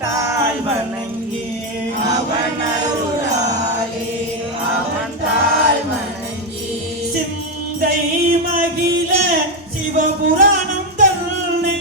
தாய் வணங்கி அவன் அருளாலே அவன் தாய் வணங்கி சிந்தை மகிழ சிவபுராணம் தன்னை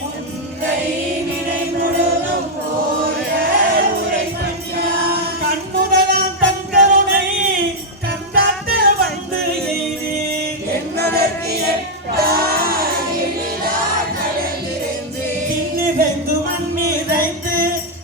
முந்தை வினை முழுதும் போய உரை கண்முதலாம் தன் கருணை கண்டாட்ட வந்து எய்தி என்பதற்கு நிறைந்து மண் நிறைந்து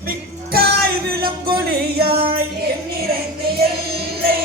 மிக்காய் விளங்கொழியாய் நிறைந்து எல்லை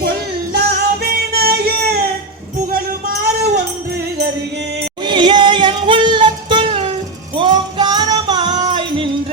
பொல்லாவினையே புகழுமாறு ஒன்று அறியே என் உள்ளத்துள் ஓங்காரமாய் நின்ற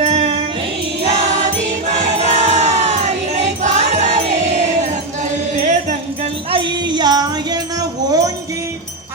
வேதங்கள் ஐயா என ஓங்கி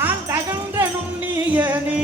ஆண்டகன்ற நுண்ணியனே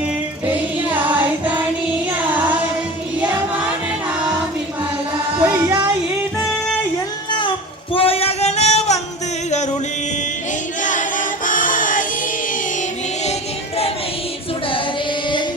பொய்யாயின எல்லாம் போயகன வந்து அருளி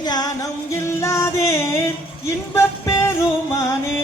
ஞானம் இல்லாதே இன்பப் பெருமானே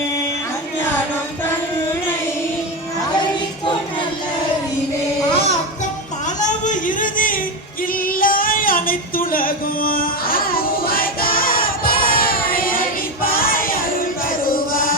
ஆக்கம் அளவு இறுதி இல்லாய் அனைத்துலகும்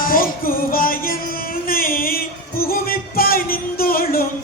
போக்குவாய் என்னை புகுவிப்பாய் நின்றோளும்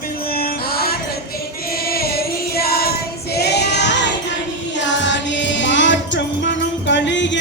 மாற்றம் மனம் கழிய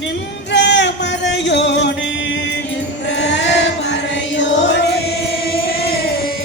நின்ற மறையோனே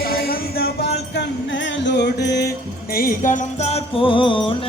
கலந்த பால் கண்ணலோடு நெய் கலந்தார் போல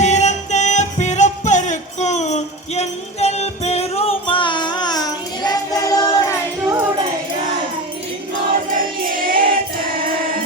பிறந்த பிறப்பருக்கும் எங்கள் பெருமா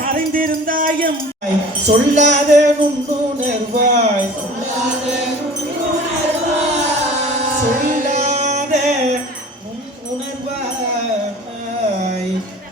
மறைந்திருந்தாயம் சொல்லாத நுண்ணுணர்வாய் சொல்லாத உணர்வாய்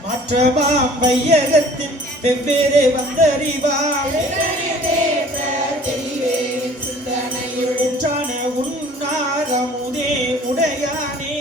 மாற்றமாம் வையகத்தின் வெவ்வேறு வந்தறிவாய் உற்றான உன்னாரமுதே உடையானே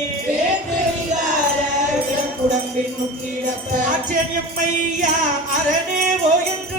ஆச்சரியம்மையா அரணே ஓயென்று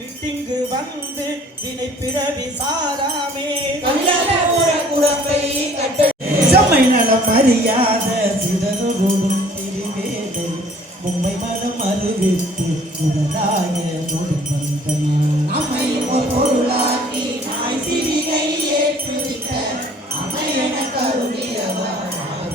விட்டிங்கு வந்து வினை பிறவி சாராமே செம்மை நலம் அறியாத சிதறோடும் திருவேதை மும்மை மனம் அறிவித்து உடலாய அம்மை பொருளாக்கி நாய் சிறிகை ஏற்றுவித்த அம்மையன கருளியவா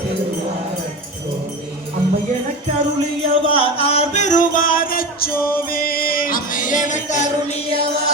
பெருவாரச்சோவே அம்மையன கருளியவா பெருவாரச்சோவே அரியன கருளியவா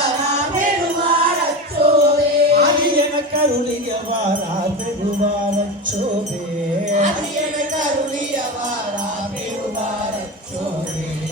பெருவாரச்சோவே அரியன கருளியவா பெருவாரச்சோவே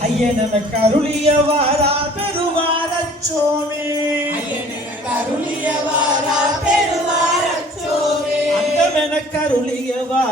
ஐயன கருளியவா பெருவாரச்சோவே ஐயன கருளியவா பெருவாரச்சோவே அந்தமென கருளியவா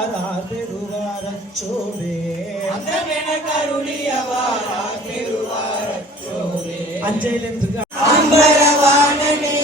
பெருவாரச்சோவே அந்தமென கருளியவா பெருவாரச்சோவே அஞ்சலிந்து அம்பரவாணனே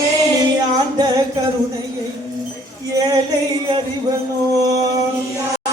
ஆண்ட கருணையை ஏழை அறிவனோ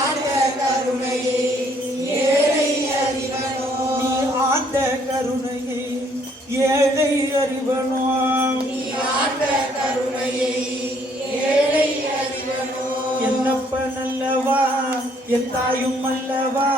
ஆண்ட கருணையை ஏழை அறிவனோ ஆண்ட கருணையை ஏழை அறிவனோ ஆண்ட கருணையை ஏழை அறிவனோ என்னப்ப நல்லவா என் தாயும் அல்லவா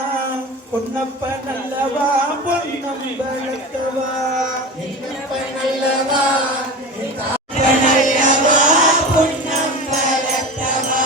பொன்னப்ப நல்லவா பொன்னம் வளர்த்தவா என்னப்ப நல்லவா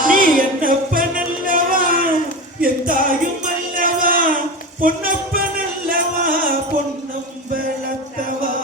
நீ என்னப்ப நல்லவா என் தாயும் அல்லவா பொன்னப்ப நல்லவா பொன்னம் வளர்த்தவா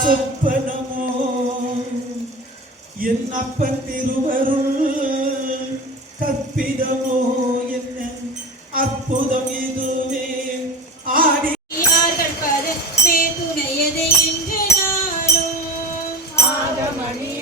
சொப்பனமோ என் அப்பன் திருவருள் கற்பிதமோ என்ன அற்புதம் இதுவே ஆடி துணையது என்று நாளும் ஆகமணி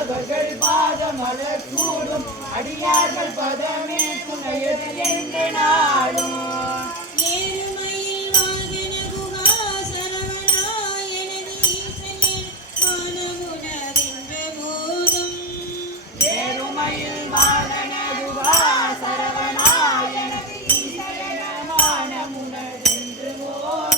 அடியவர்கள் பாதமலர் சூடும் அடியார்கள் பதமே துணையது என்று நாடும்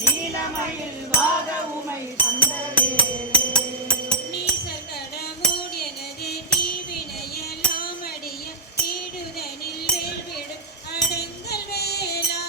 நீலமயில் வாக உமை தந்த நீ சகட மூடியனதே தீவினையெல்லாம் அடிய தீடுதனில் வேல்விடும் அடங்கல் வேளா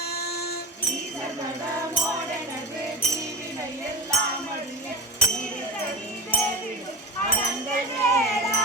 நீ சகட மூடனது தீவினையெல்லாம் அடிய தீடுதனில் வேல்விடும் அடங்கல் வேளா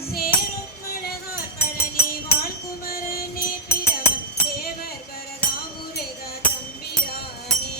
சேரும் அழகார் பழனி வாழ்குமரனே பிரமன் தேவர் பரதாமுருக தம்பிரானே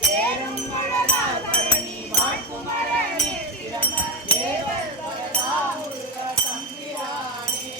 சேரும் அழகார் பழனி வாழ்குமரனே பிரமன் தேவர் பரதாமுருக தம்பிரானே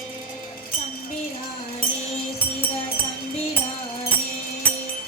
தம்பிரானே சிவ தம்பிரானே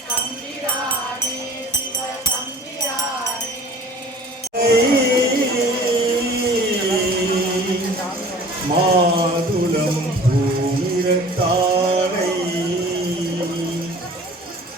தம்பிரானே சிவ தம்பிரானே மாதுளம் பூமிரத்தானை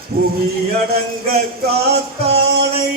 புவியடங்க காத்தானை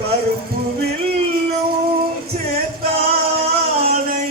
கருப்பு வில்லும் சேத்தானை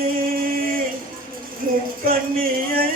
முக்கண்ணியை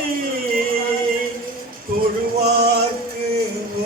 தொழுவார்க்கு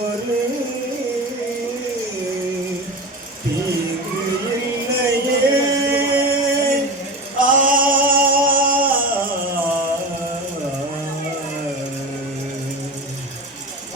ஒரு தீங்கு இல்லையே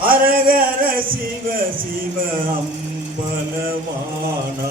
அரகர சிவ சிவ அம்பலவானா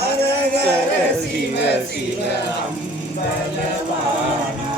அரகர சிவ சிவ அம்பலவானா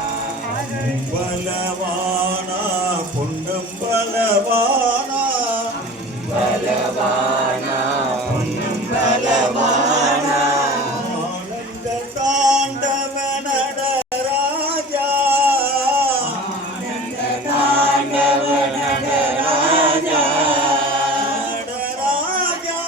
அம்பலவானா பொன்னம்பலவானா அம்பலவானா பொன்னம்பலவானா ஆனந்த தாண்டவ நடராஜா ஆனந்த தாண்டவ நடராஜா நடராஜா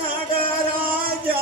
நடராஜா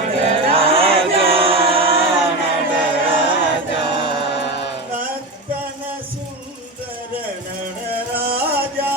நடராஜா நடராஜா ரத்தன சுந்தர நடராஜா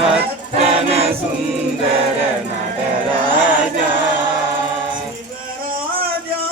ரத்தன சுந்தர நடராஜா சிவராஜா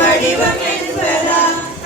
வடிவம் என்பதா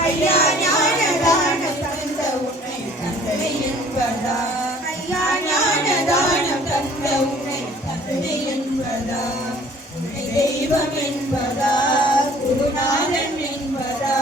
ஐயா ஞானதானம் தந்த உன்னை தந்தை என்பதா ஐயா ஞானதானம் தந்த உன்னை தந்தை என்பதா உன்னை தெய்வம் என்பதா குருநாதன் என்பதா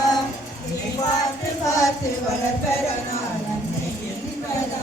நீ பார்த்து பார்த்து வளர்ப்பதனால் அன்னை என்பதா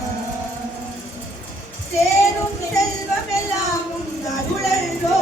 சேரும் செல்வம் எல்லாம் உன் அருளன்றோ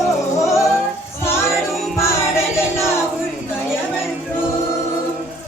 பாடும் பாடல் எல்லாம் உன் தயவன்றோ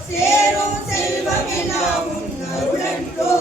சேரும் செல்வம் எல்லாம் உன் அருளன்றோ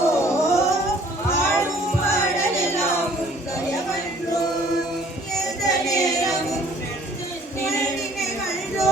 பாடும் பாடல் எல்லாம் உன் தயவன்றோ எந்த நேரமும் நினைவன்றோ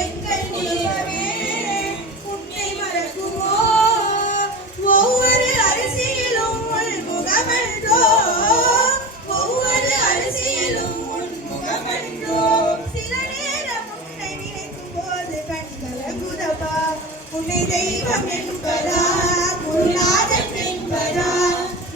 எங்கள் நீரவே உன்னை மறக்குமோ ஒவ்வொரு அரிசியிலும் உள் முகமன்றோ ஒவ்வொரு அரிசியிலும் உன் முகமன்றோ சில நேரம் உன்னை நினைக்கும் போது கண்கள குதவா உன்னை தெய்வம் என்பதா குருநாதன் என்பதா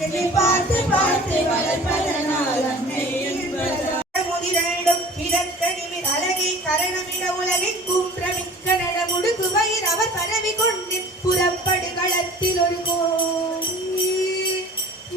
என்னை பார்த்து பார்த்து வளர்ப்பதனால் அன்னை என்பதா முதிரண்டும் இலக்கணிவின் அழகை கரணமிட உலகிற்கும் பிரமிக்க நடமுடுக்கு வயிறு அவர் பரவி கொண்டு புறப்படு களத்தில் ஒரு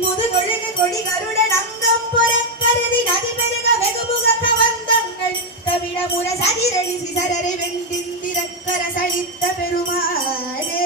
முதுகொழுகு கொடி கருடன் அங்கம் புற கருதி நதி பெருக வெகுமுக கவந்தங்கள் தமிழ முர சதிரடி சிசரரை வெந்திந்திரக்கர சளித்த பெருமாளே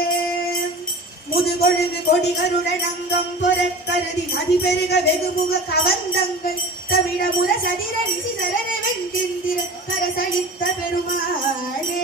முதுகொழுகு கொடி கருடன் அங்கம் புற கருதி நதி பெருக வெகுமுக கவந்தங்கள் தமிழ முர சதிரடி சிசரரை வெந்திந்திரக்கர சளித்த பெருமாளே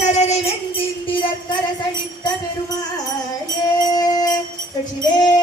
சரரை வெந்திந்திரக்கர சளித்த பெருமாளே வெற்றிவே